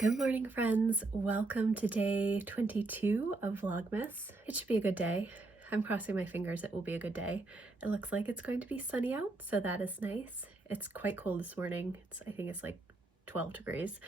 Good morning, friends. Welcome to day 22 of Vlogmas. It should be a good day. I'm crossing my fingers it will be a good day. It looks like it's going to be sunny out, so that is nice. It's quite cold this morning. I think it's like 12 degrees.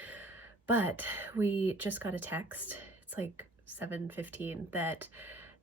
But we just got a text. It's like 7:15 that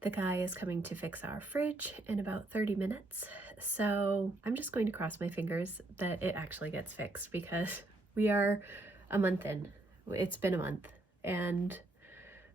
the guy is coming to fix our fridge in about 30 minutes. So I'm just going to cross my fingers that it actually gets fixed because we are a month in. It's been a month, and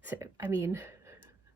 so, I mean,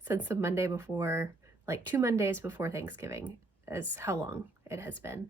since the Monday before, like 2 Mondays before Thanksgiving is how long it has been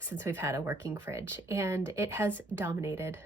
since we've had a working fridge, and it has dominated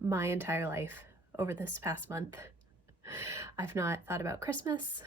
my entire life over this past month. I've not thought about Christmas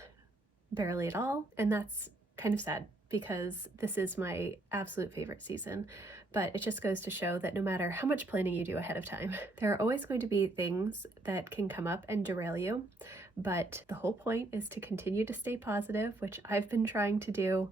barely at all, and that's kind of sad because this is my absolute favorite season. But it just goes to show that no matter how much planning you do ahead of time, there are always going to be things that can come up and derail you. But the whole point is to continue to stay positive, which I've been trying to do,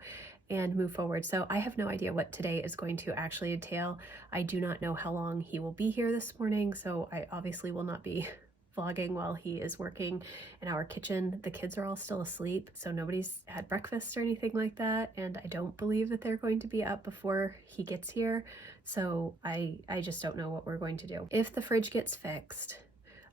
and move forward. So I have no idea what today is going to actually entail. I do not know how long he will be here this morning, so I obviously will not be vlogging while he is working in our kitchen. The kids are all still asleep, so nobody's had breakfast or anything like that, and I don't believe that they're going to be up before he gets here, so I just don't know what we're going to do. If the fridge gets fixed,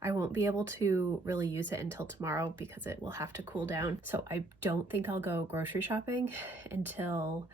I won't be able to really use it until tomorrow because it will have to cool down, so I don't think I'll go grocery shopping until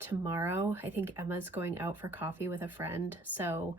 tomorrow. I think Emma's going out for coffee with a friend, so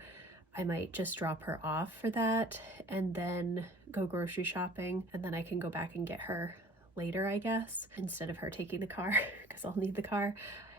I might just drop her off for that and then go grocery shopping, and then I can go back and get her later, I guess, instead of her taking the car because I'll need the car.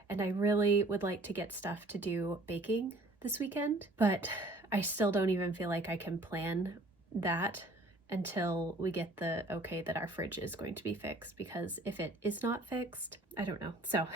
And I really would like to get stuff to do baking this weekend, but I still don't even feel like I can plan that until we get the okay that our fridge is going to be fixed, because if it is not fixed, I don't know. So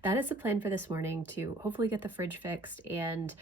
that is the plan for this morning, to hopefully get the fridge fixed, and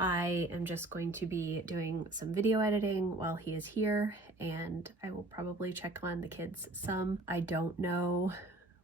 I am just going to be doing some video editing while he is here, and I will probably check on the kids some. I don't know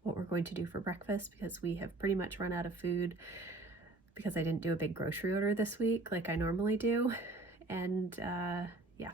what we're going to do for breakfast because we have pretty much run out of food because I didn't do a big grocery order this week like I normally do. And yeah,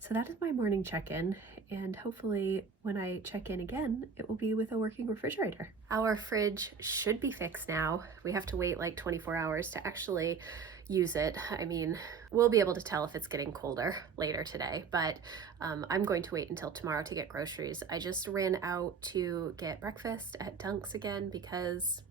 so that is my morning check-in, and hopefully when I check in again, it will be with a working refrigerator. Our fridge should be fixed now. We have to wait like 24 hours to actually use it. I mean, we'll be able to tell if it's getting colder later today, but I'm going to wait until tomorrow to get groceries. I just ran out to get breakfast at Dunk's again because,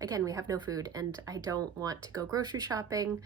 again, we have no food, and I don't want to go grocery shopping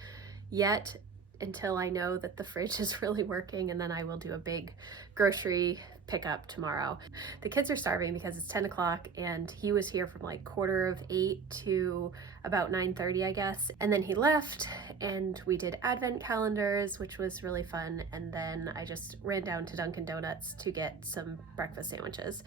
yet until I know that the fridge is really working, and then I will do a big grocery pickup tomorrow. The kids are starving because it's 10 o'clock, and he was here from like 7:45 to about 9:30, I guess. And then he left, and we did advent calendars, which was really fun. And then I just ran down to Dunkin' Donuts to get some breakfast sandwiches.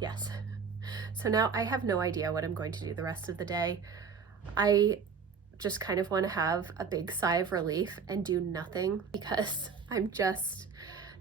Yes. So now I have no idea what I'm going to do the rest of the day. I just kind of want to have a big sigh of relief and do nothing because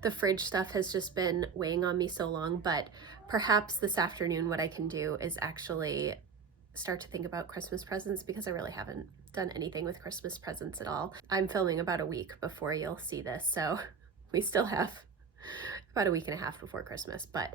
the fridge stuff has just been weighing on me so long. But perhaps this afternoon what I can do is actually start to think about Christmas presents, because I really haven't done anything with Christmas presents at all. I'm filming about a week before you'll see this, so we still have about a week and a half before Christmas, but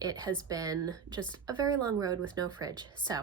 it has been just a very long road with no fridge. So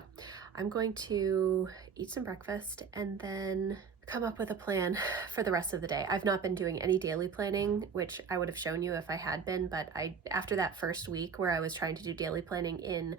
I'm going to eat some breakfast and then come up with a plan for the rest of the day. I've not been doing any daily planning, which I would have shown you if I had been, but after that first week where I was trying to do daily planning in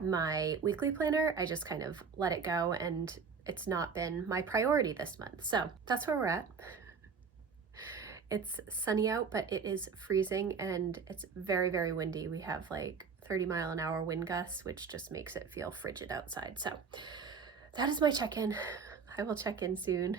my weekly planner, I just kind of let it go, and it's not been my priority this month. So that's where we're at. It's sunny out, but it is freezing, and it's very, very windy. We have like 30-mile-an-hour wind gusts, which just makes it feel frigid outside. So that is my check-in. I will check in soon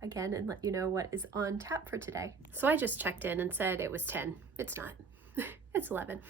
again and let you know what is on tap for today. So I just checked in and said it was 10. It's not. It's 11.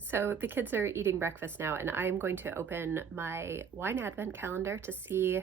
So the kids are eating breakfast now, and I'm going to open my wine advent calendar to see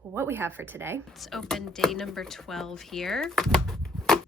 what we have for today. Let's open day number 12 here.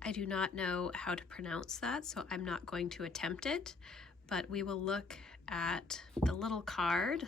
I do not know how to pronounce that, so I'm not going to attempt it, but we will look at the little card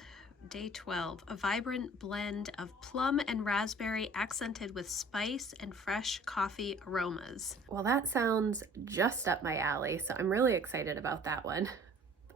Day 12, a vibrant blend of plum and raspberry accented with spice and fresh coffee aromas. Well, that sounds just up my alley, so I'm really excited about that one.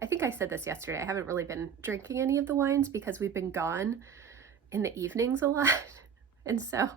I think I said this yesterday, I haven't really been drinking any of the wines because we've been gone in the evenings a lot, and so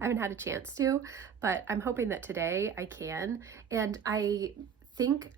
I haven't had a chance to, but I'm hoping that today I can. And I think,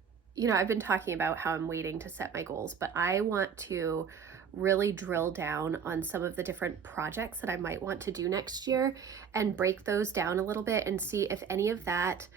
I've been talking about how I'm waiting to set my goals, but I want to really drill down on some of the different projects that I might want to do next year and break those down a little bit and see if any of that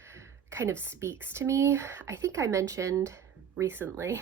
kind of speaks to me. I think I mentioned recently,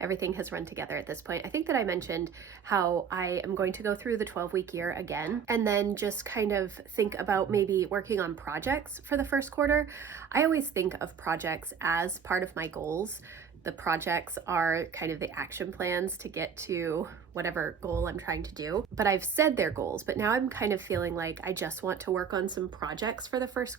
everything has run together at this point. I think that I mentioned how I am going to go through the 12-week year again and then just kind of think about maybe working on projects for the first quarter. I always think of projects as part of my goals. The projects are kind of the action plans to get to whatever goal I'm trying to do. But I've said they're goals, but now I'm kind of feeling like I just want to work on some projects for the first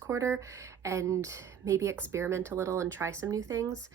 quarter and maybe experiment a little and try some new things.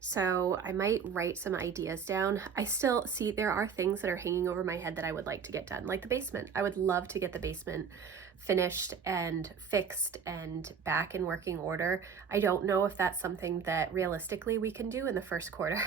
So I might write some ideas down. I still see there are things that are hanging over my head that I would like to get done, like the basement. I would love to get the basement finished and fixed and back in working order. I don't know if that's something that realistically we can do in the first quarter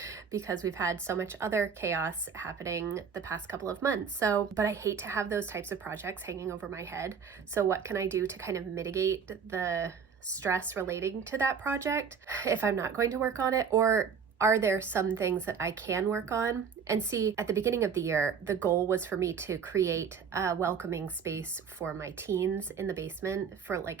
because we've had so much other chaos happening the past couple of months. So, but I hate to have those types of projects hanging over my head. So what can I do to kind of mitigate the stress relating to that project if I'm not going to work on it? Or are there some things that I can work on? And see, at the beginning of the year, the goal was for me to create a welcoming space for my teens in the basement for like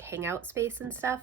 hangout space and stuff.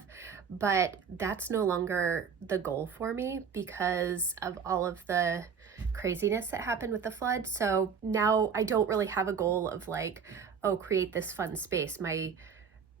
But that's no longer the goal for me because of all of the craziness that happened with the flood. So now I don't really have a goal of like, oh, create this fun space. My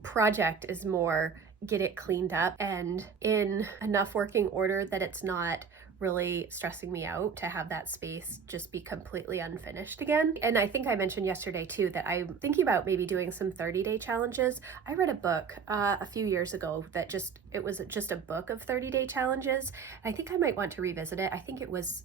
project is more get it cleaned up and in enough working order that it's not really stressing me out to have that space just be completely unfinished again. And I think I mentioned yesterday too that I'm thinking about maybe doing some 30-day challenges. I read a book a few years ago that it was just a book of 30-day challenges. I think I might want to revisit it. I think it was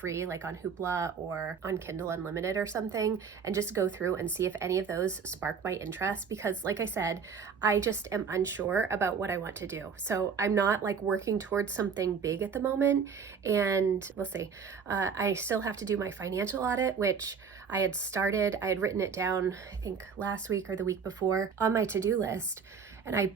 free, like on Hoopla or on Kindle Unlimited or something, and just go through and see if any of those spark my interest, because like I said, I just am unsure about what I want to do. So I'm not like working towards something big at the moment, and we'll see. I still have to do my financial audit, which I had written it down, I think last week or the week before on my to-do list. And I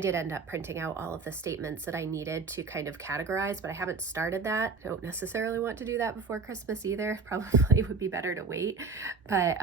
did end up printing out all of the statements that I needed to kind of categorize, but I haven't started that. I don't necessarily want to do that before Christmas either. Probably would be better to wait, but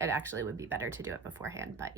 it actually would be better to do it beforehand, but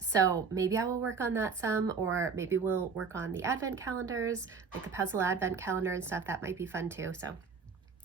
so maybe I will work on that some, or maybe we'll work on the advent calendars, like the puzzle advent calendar and stuff. That might be fun too. So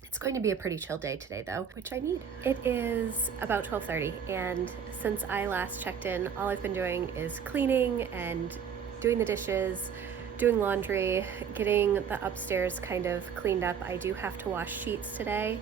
it's going to be a pretty chill day today though, which I need. It is about 12:30, and since I last checked in, all I've been doing is cleaning and doing the dishes, doing laundry, getting the upstairs kind of cleaned up. I do have to wash sheets today,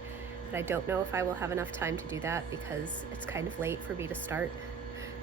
but I don't know if I will have enough time to do that because it's kind of late for me to start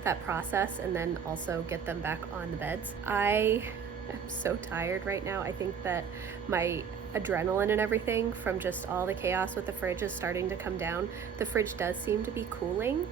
that process and then also get them back on the beds. I am so tired right now. I think that my adrenaline and everything from just all the chaos with the fridge is starting to come down. The fridge does seem to be cooling,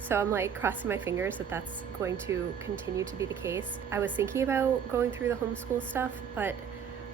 so I'm like crossing my fingers that that's going to continue to be the case. I was thinking about going through the homeschool stuff, but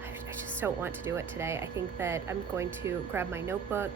I just don't want to do it today. I think that I'm going to grab my notebook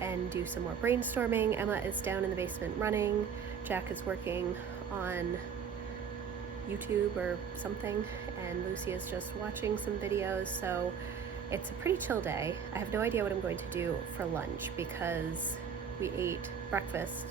and do some more brainstorming. Emma is down in the basement running. Jack is working on YouTube or something, and Lucy is just watching some videos. So it's a pretty chill day. I have no idea what I'm going to do for lunch because we ate breakfast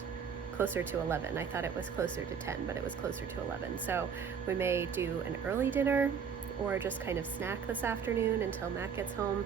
closer to 11. I thought it was closer to 10, but it was closer to 11. So we may do an early dinner or just kind of snack this afternoon until Matt gets home.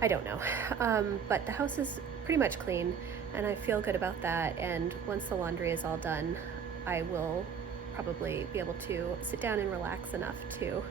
I don't know. But the house is pretty much clean and I feel good about that. And once the laundry is all done, I will probably be able to sit down and relax enough to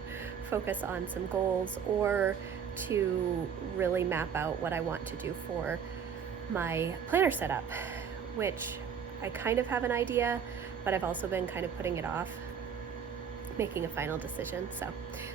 focus on some goals or to really map out what I want to do for my planner setup, which I kind of have an idea, but I've also been kind of putting it off, making a final decision. So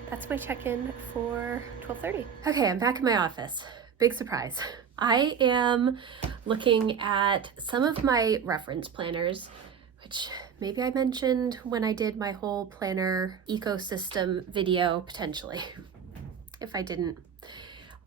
that's my check-in for 12:30. Okay, I'm back in my office. big surprise. I am looking at some of my reference planners, which maybe I mentioned when I did my whole planner ecosystem video, potentially. If I didn't,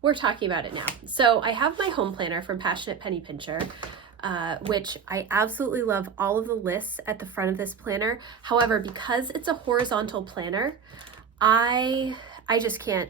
we're talking about it now. So I have my home planner from Passionate Penny Pincher, which I absolutely love all of the lists at the front of this planner. However, because it's a horizontal planner, I just can't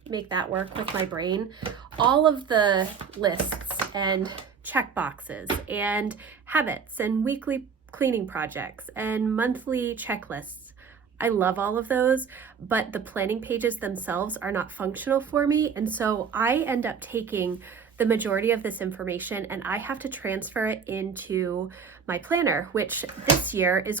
make that work with my brain. All of the lists and check boxes and habits and weekly cleaning projects and monthly checklists, I love all of those, but the planning pages themselves are not functional for me. And so I end up taking the majority of this information and I have to transfer it into my planner, which this year is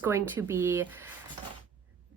going to be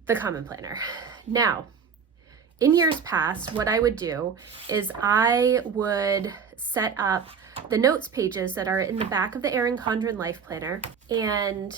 the Common Planner. Now, in years past, what I would do is I would set up the notes pages that are in the back of the Erin Condren Life Planner. And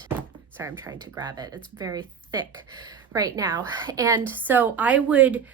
sorry, I'm trying to grab it. It's very thick right now. And so I would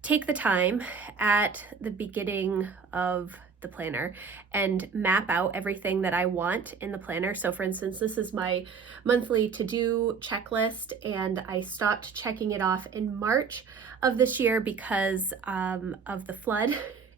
take the time at the beginning of the planner and map out everything that I want in the planner. So for instance, this is my monthly to-do checklist, and I stopped checking it off in March of this year because of the flood.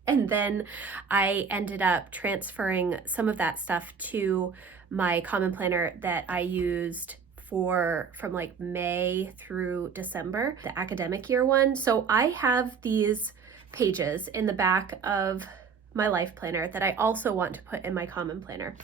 And then I ended up transferring some of that stuff to my Common Planner that I used from like May through December, the academic year one. So I have these pages in the back of my life planner that I also want to put in my Common Planner.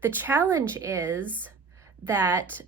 The challenge is that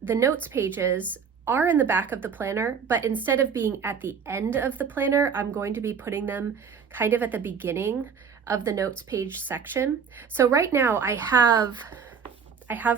the notes pages are in the back of the planner, but instead of being at the end of the planner, I'm going to be putting them kind of at the beginning of the notes page section. So right now I have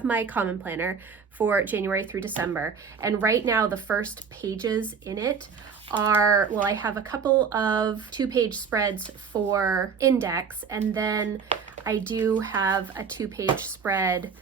my Common Planner for January through December. And right now the first pages in it are, well, I have a couple of 2-page spreads for index, and then I do have a 2-page spread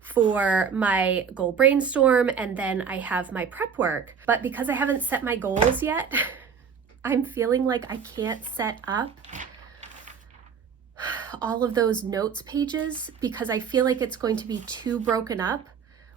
for my goal brainstorm, and then I have my prep work. But because I haven't set my goals yet, I'm feeling like I can't set up all of those notes pages because I feel like it's going to be too broken up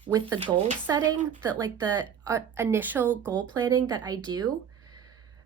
with the goal setting, that like the initial goal planning that I do.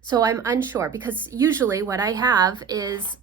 So I'm unsure, because usually what I have is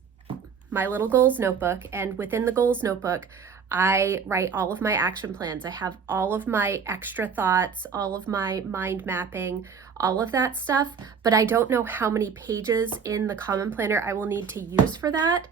my little goals notebook, and within the goals notebook, I write all of my action plans. I have all of my extra thoughts, all of my mind mapping, all of that stuff, but I don't know how many pages in the Common Planner I will need to use for that.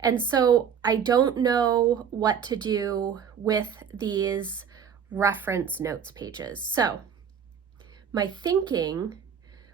And so I don't know what to do with these reference notes pages. So my thinking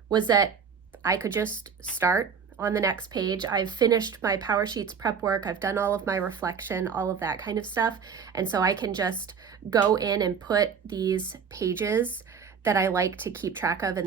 was that I could just start on the next page. I've finished my Power Sheets prep work. I've done all of my reflection, all of that kind of stuff. And so I can just go in and put these pages that I like to keep track of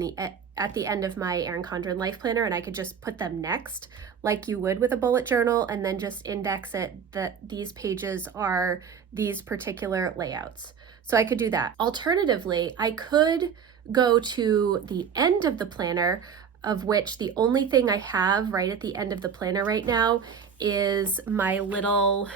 at the end of my Erin Condren Life Planner, and I could just put them next like you would with a bullet journal, and then just index it that these pages are these particular layouts. So I could do that. Alternatively, I could go to the end of the planner, of which the only thing I have right at the end of the planner right now is my little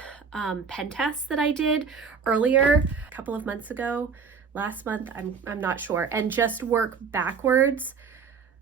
pen test that I did earlier, a couple of months ago, last month, I'm not sure, and just work backwards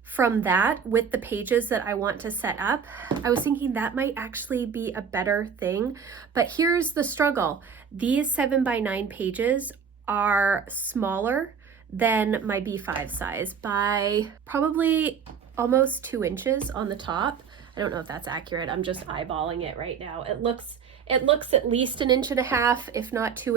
from that with the pages that I want to set up. I was thinking that might actually be a better thing, but here's the struggle. These 7x9 pages are smaller than my B5 size by probably almost 2 inches on the top. I don't know if that's accurate. I'm just eyeballing it right now. It looks at least 1.5 inches, if not 2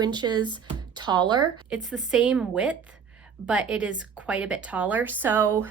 inches taller. It's the same width, but it is quite a bit taller. So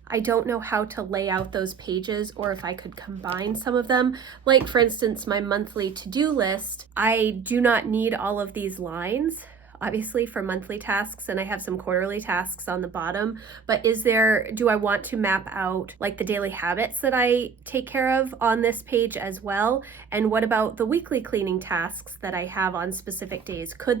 I don't know how to lay out those pages, or if I could combine some of them. Like for instance, my monthly to-do list, I do not need all of these lines, obviously, for monthly tasks, and I have some quarterly tasks on the bottom, but do I want to map out like the daily habits that I take care of on this page as well? And what about the weekly cleaning tasks that I have on specific days? Could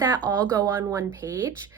that all go on one page,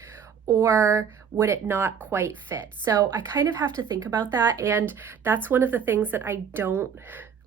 or would it not quite fit? So I kind of have to think about that, and that's one of the things that I don't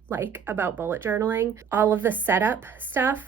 like about bullet journaling. All of the setup stuff,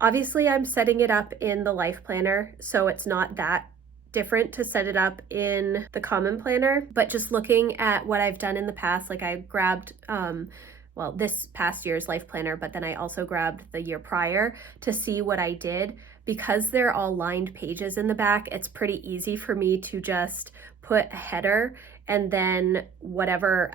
obviously I'm setting it up in the life planner, so it's not that different to set it up in the common planner, but just looking at what I've done in the past, like I grabbed well, this past year's life planner, but then I also grabbed the year prior to see what I did. Because they're all lined pages in the back, it's pretty easy for me to just put a header and then whatever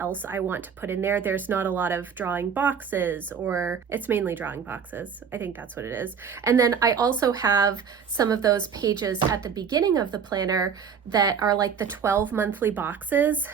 else I want to put in there. There's not a lot of drawing boxes, or it's mainly drawing boxes. I think that's what it is. And then I also have some of those pages at the beginning of the planner that are like the 12 monthly boxes.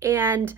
And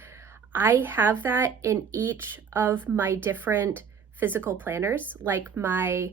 I have that in each of my different physical planners, like my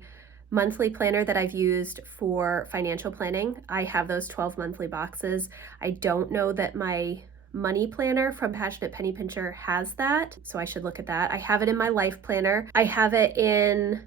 monthly planner that I've used for financial planning. I have those 12 monthly boxes. I don't know that my money planner from Passionate Penny Pincher has that, so I should look at that. I have it in my life planner. I have it in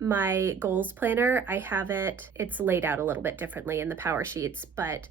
my goals planner. It's laid out a little bit differently in the power sheets, but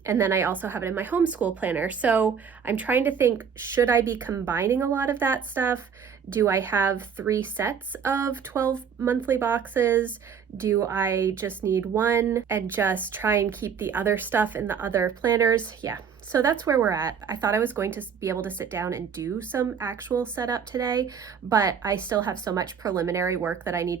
and then I also have it in my homeschool planner. So I'm trying to think, should I be combining a lot of that stuff? Do I have 3 sets of 12 monthly boxes? Do I just need one and just try and keep the other stuff in the other planners? Yeah, so that's where we're at. I thought I was going to be able to sit down and do some actual setup today, but I still have so much preliminary work that I need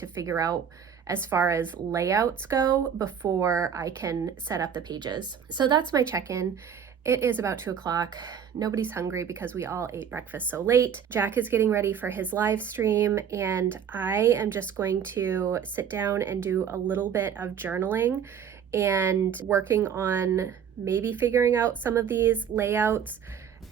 to figure out as far as layouts go before I can set up the pages. So that's my check-in. It is about 2 o'clock. Nobody's hungry because we all ate breakfast so late. Jack is getting ready for his live stream, and I am just going to sit down and do a little bit of journaling and working on maybe figuring out some of these layouts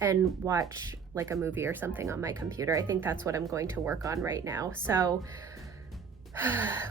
and watch like a movie or something on my computer. I think that's what I'm going to work on right now. So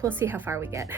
we'll see how far we get.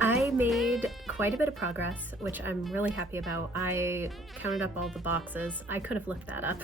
I made quite a bit of progress, which I'm really happy about. I counted up all the boxes. I could have looked that up.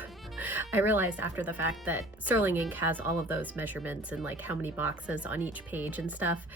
I realized after the fact that Sterling Ink has all of those measurements and like how many boxes on each page and stuff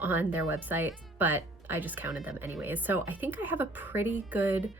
on their website, but I just counted them anyways. So I think I have a pretty good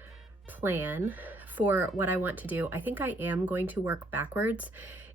plan for what I want to do. I think I am going to work backwards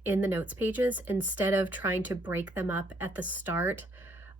in the notes pages instead of trying to break them up at the start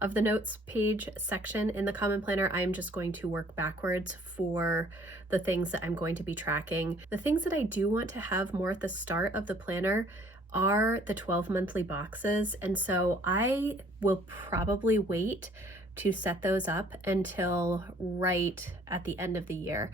of the notes page section in the common planner. I'm just going to work backwards for the things that I'm going to be tracking. The things that I do want to have more at the start of the planner are the 12 monthly boxes, and so I will probably wait to set those up until right at the end of the year.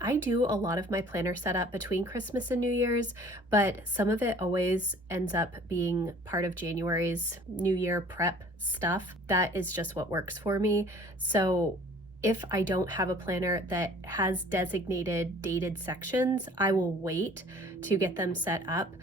I do a lot of my planner setup between Christmas and New Year's, but some of it always ends up being part of January's New Year prep stuff. That is just what works for me. So if I don't have a planner that has designated dated sections, I will wait to get them set up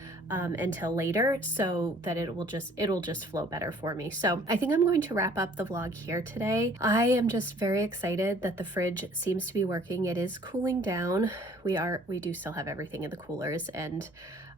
until later so that it'll just flow better for me. So I think I'm going to wrap up the vlog here today. I am just very excited that the fridge seems to be working. It is cooling down. We do still have everything in the coolers, and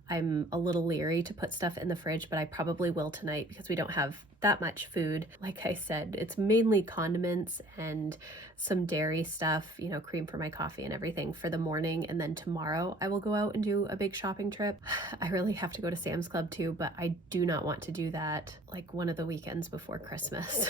I'm a little leery to put stuff in the fridge, but I probably will tonight because we don't have that much food. Like I said, it's mainly condiments and some dairy stuff, you know, cream for my coffee and everything for the morning. And then tomorrow I will go out and do a big shopping trip. I really have to go to Sam's Club too, but I do not want to do that like one of the weekends before Christmas.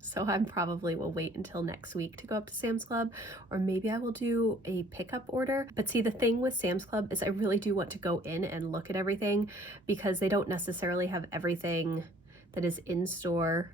So I probably will wait until next week to go up to Sam's Club, or maybe I will do a pickup order. But see, the thing with Sam's Club is I really do want to go in and look at everything because they don't necessarily have everything that is in store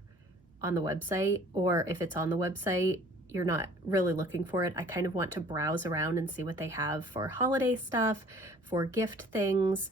on the website, or if it's on the website, you're not really looking for it. I kind of want to browse around and see what they have for holiday stuff, for gift things.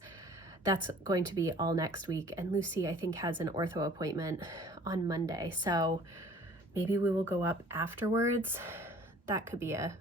That's going to be all next week. And Lucy, I think, has an ortho appointment on Monday. So maybe we will go up afterwards. That could be a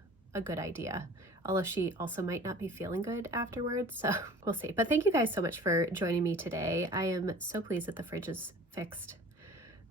good idea. Although she also might not be feeling good afterwards, so we'll see. But thank you guys so much for joining me today. I am so pleased that the fridge is fixed.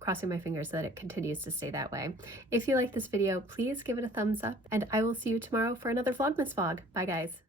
crossing my fingers that it continues to stay that way. If you like this video, please give it a thumbs up, and I will see you tomorrow for another Vlogmas vlog. Bye guys.